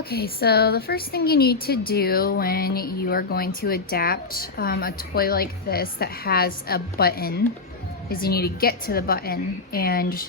Okay, so the first thing you need to do when you are going to adapt a toy like this that has a button is you need to get to the button, and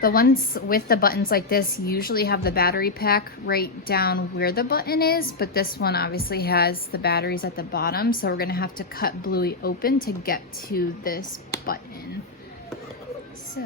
the ones with the buttons like this usually have the battery pack right down where the button is, but this one obviously has the batteries at the bottom, so we're gonna have to cut Bluey open to get to this button. So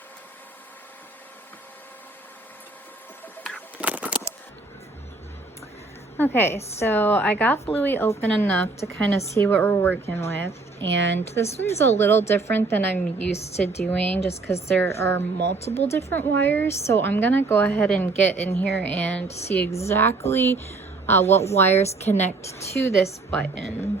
okay, so I got Bluey open enough to kind of see what we're working with. And this one's a little different than I'm used to doing just because there are multiple different wires. So I'm gonna go ahead and get in here and see exactly what wires connect to this button.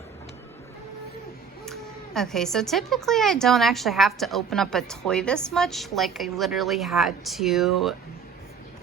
Okay, so typically I don't actually have to open up a toy this much. Like, I literally had to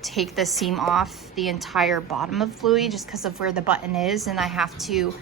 take the seam off the entire bottom of Bluey just because of where the button is, and I have to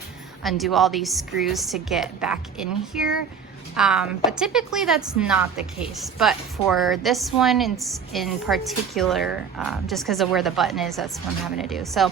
undo all these screws to get back in here. But typically that's not the case, but for this one in particular, just because of where the button is, that's what I'm having to do. So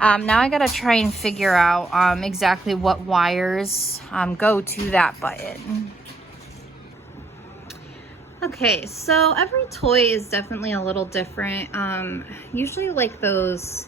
now I gotta try and figure out exactly what wires go to that button. Okay, so every toy is definitely a little different. Usually like those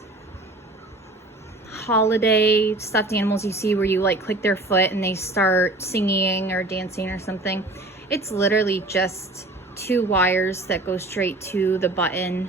holiday stuffed animals you see where you like click their foot and they start singing or dancing or something. It's literally just two wires that go straight to the button,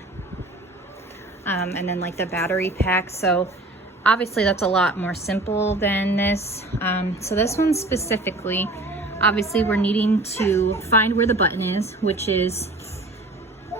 and then like the battery pack. So obviously that's a lot more simple than this. So this one specifically, obviously we're needing to find where the button is, which is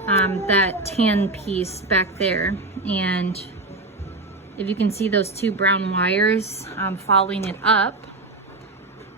that tan piece back there. And if you can see those two brown wires following it up,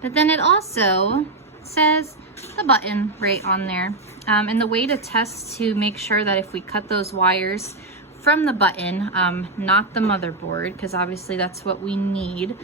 but then it also says the button right on there. And the way to test to make sure that if we cut those wires from the button, not the motherboard, because obviously that's what we need.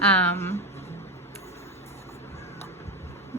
Let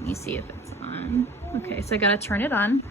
me see if it's on. Okay, so I gotta turn it on.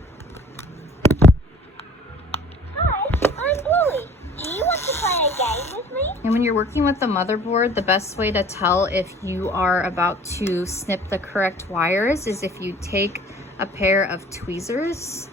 Hi, I'm Bluey. Do you want to play a game with me? And when you're working with the motherboard, the best way to tell if you are about to snip the correct wires is if you take a pair of tweezers,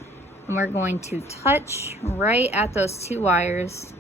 and we're going to touch right at those two wires.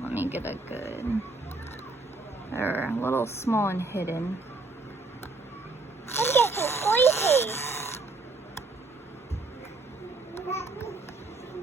Let me get a good, or a little small and hidden. I'm getting sleepy.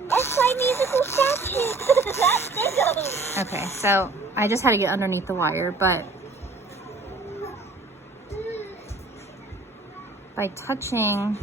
Let's play musical statue. That's giggles. Okay, so I just had to get underneath the wire, but by touching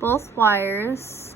both wires,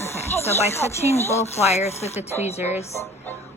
okay, so by touching both wires with the tweezers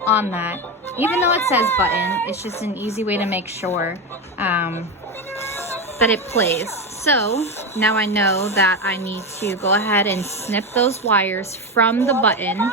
on that, even though it says button, it's just an easy way to make sure that it plays. So now I know that I need to go ahead and snip those wires from the button,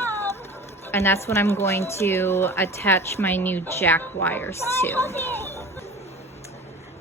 and that's what I'm going to attach my new jack wires to.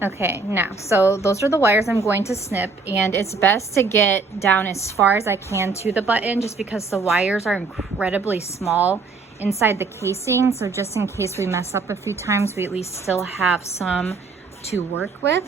Okay, now, so those are the wires I'm going to snip, and it's best to get down as far as I can to the button just because the wires are incredibly small inside the casing. So just in case we mess up a few times, we at least still have some to work with.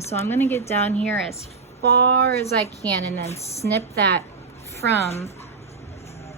So I'm gonna get down here as far as I can and then snip that from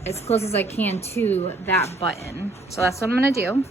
as close as I can to that button. So that's what I'm gonna do.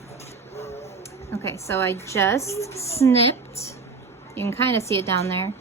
Okay, so I just snipped, you can kind of see it down there,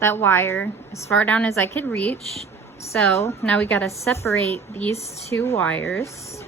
that wire as far down as I could reach. So now we gotta separate these two wires.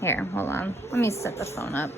Here, hold on, let me set the phone up.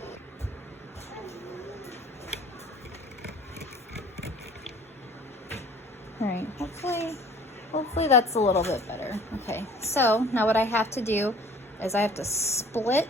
All right, hopefully that's a little bit better. Okay, so now what I have to do is I have to split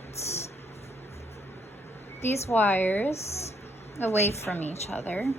these wires away from each other.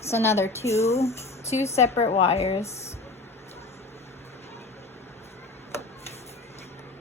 So now they're two separate wires.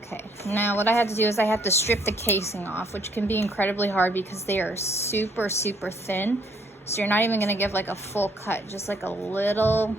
Okay, now what I have to do is I have to strip the casing off, which can be incredibly hard because they are super thin. So you're not even gonna give like a full cut, just like a little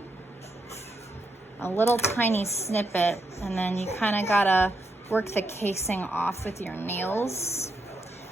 tiny snippet, and then you kind of gotta work the casing off with your nails.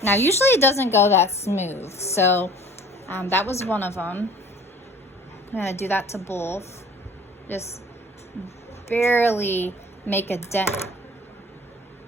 Now usually it doesn't go that smooth, so that was one of them. I'm gonna do that to both. Just barely make a dent,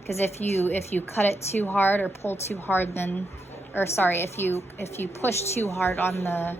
because if you cut it too hard or pull too hard, then, or sorry, if you push too hard on the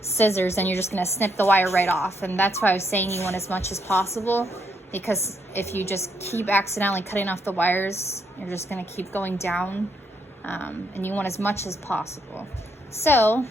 scissors, then you're just gonna snip the wire right off. And that's why I was saying you want as much as possible, because if you just keep accidentally cutting off the wires, you're just gonna keep going down, and you want as much as possible. So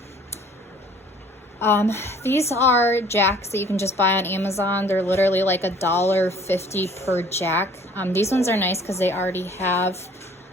these are jacks that you can just buy on Amazon. They're literally like $1.50 per jack. These ones are nice because they already have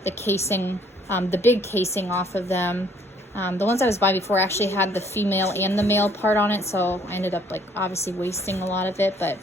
the casing, the big casing off of them. The ones I was buying before actually had the female and the male part on it, so I ended up like obviously wasting a lot of it. But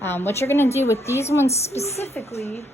what you're gonna do with these ones specifically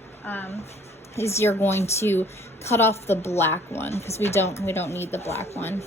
is you're going to cut off the black one, because we don't need the black one.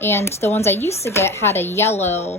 And the ones I used to get had a yellow,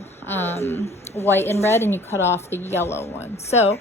white and red, and you cut off the yellow one. So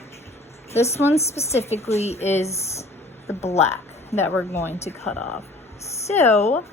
this one specifically is the black that we're going to cut off. So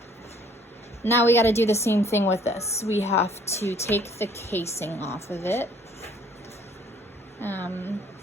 now we got to do the same thing with this. We have to take the casing off of it.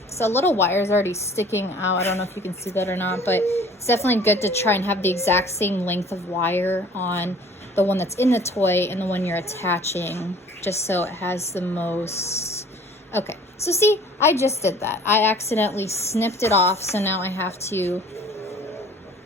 So little wires already sticking out. I don't know if you can see that or not, but it's definitely good to try and have the exact same length of wire on the one that's in the toy and the one you're attaching, just so it has the most. Okay, so see, I just did that. I accidentally snipped it off, so now I have to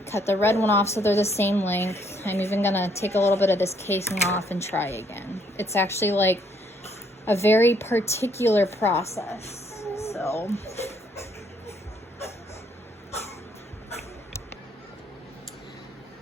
cut the red one off so they're the same length. I'm even gonna take a little bit of this casing off and try again. It's actually like a very particular process, so.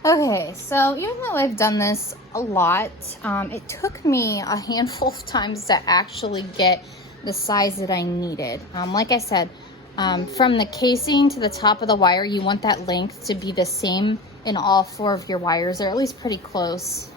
Okay, so even though I've done this a lot, it took me a handful of times to actually get the size that I needed. Like I said, from the casing to the top of the wire, you want that length to be the same in all 4 of your wires, or at least pretty close,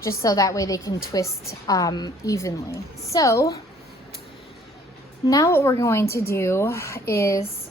just so that way they can twist evenly. So now what we're going to do is,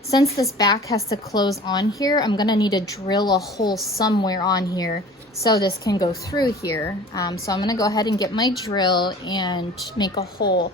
since this back has to close on here, I'm gonna need to drill a hole somewhere on here so this can go through here. So I'm gonna go ahead and get my drill and make a hole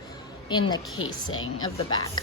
in the casing of the back.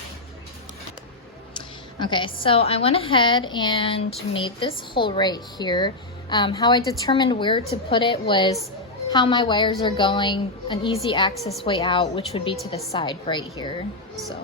Okay, so I went ahead and made this hole right here. How I determined where to put it was how my wires are going, an easy access way out, which would be to the side right here. So,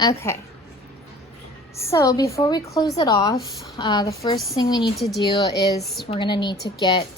okay. So before we close it off, the first thing we need to do is we're gonna need to get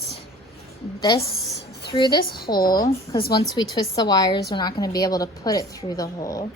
this through this hole, because once we twist the wires, we're not gonna be able to put it through the hole.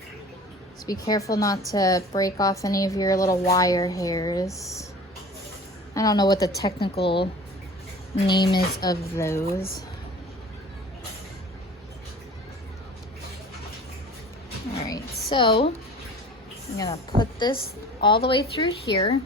So be careful not to break off any of your little wire hairs. I don't know what the technical name is of those. All right, so I'm gonna put this all the way through here.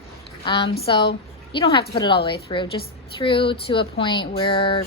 So you don't have to put it all the way through, just through to a point where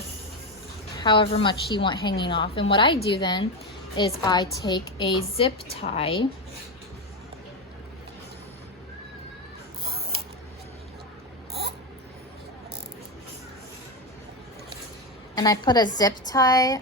however much you want hanging off. And what I do then is I take a zip tie and I put a zip tie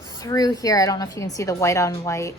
through here. I don't know if you can see the white on white.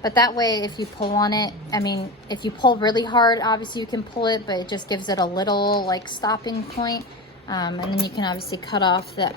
But that way, if you pull on it, I mean, if you pull really hard, obviously you can pull it, but it just gives it a little like stopping point. And then you can obviously cut off that,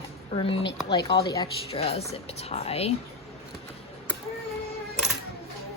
like all the extra zip tie.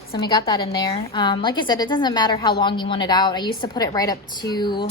So we got that in there. Like I said, it doesn't matter how long you want it out. I used to put it right up to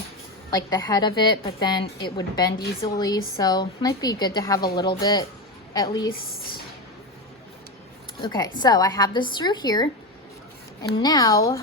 like the head of it, but then it would bend easily. So might be good to have a little bit at least. Okay, so I have this through here. And now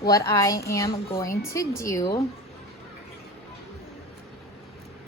what I am going to do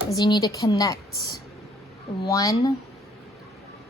is you need to connect one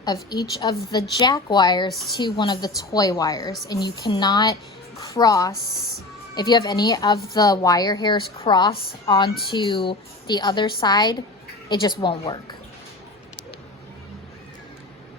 of each of the jack wires to one of the toy wires, and you cannot cross. If you have any of the wire hairs cross onto the other side, it just won't work.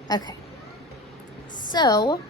Okay, so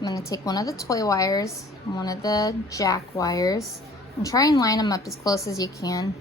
I'm going to take one of the toy wires, one of the jack wires, and try and line them up as close as you can.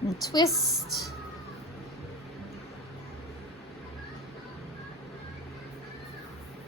And twist.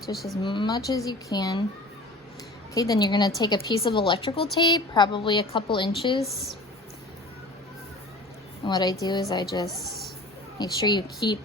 Just as much as you can. Okay, then you're going to take a piece of electrical tape, probably a couple inches. And what I do is I just make sure you keep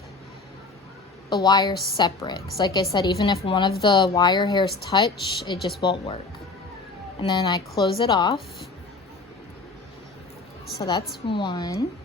the wires separate. Because like I said, even if one of the wire hairs touch, it just won't work. And then I close it off. So that's one.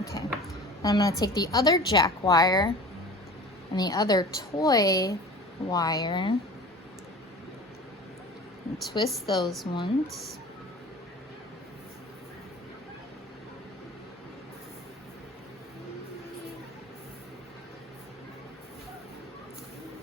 Okay, I'm going to take the other jack wire and the other toy wire and twist those ones.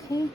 Okay,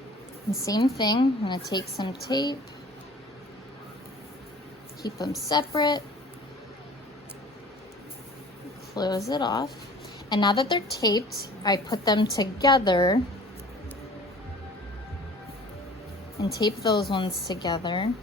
and same thing, I'm going to take some tape, keep them separate, close it off, and now that they're taped, I put them together and tape those ones together.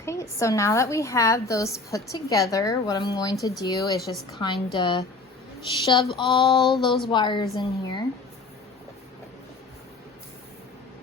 Okay, so now that we have those put together, what I'm going to do is just kind of shove all those wires in here.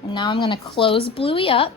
And now I'm going to close Bluey up.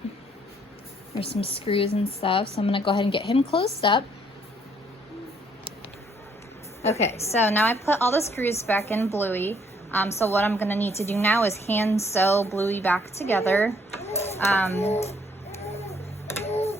There's some screws and stuff, so I'm going to go ahead and get him closed up. Okay, so now I put all the screws back in Bluey. So what I'm going to need to do now is hand sew Bluey back together.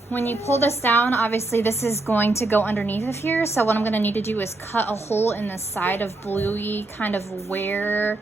When you pull this down, obviously this is going to go underneath of here. So what I'm going to need to do is cut a hole in the side of Bluey, kind of where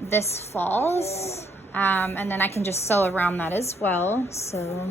this falls. And then I can just sew around that as well. So,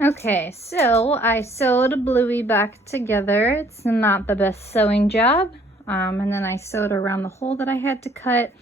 okay, so I sewed Bluey back together. It's not the best sewing job. And then I sewed around the hole that I had to cut.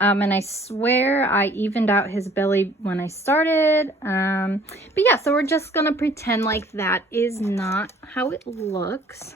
And I swear I evened out his belly when I started. But yeah, so we're just gonna pretend like that is not how it looks.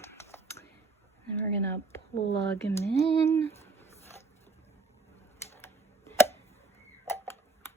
And we're gonna plug him in.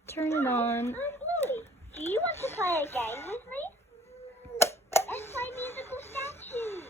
Turn it on. I'm Bluey. Do you want to play a game with me? Let's play musical statues.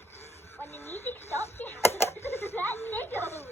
When the music stops, you have to that niggle.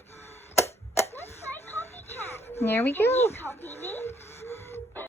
Let's play copycat. There we Can go. you copy me?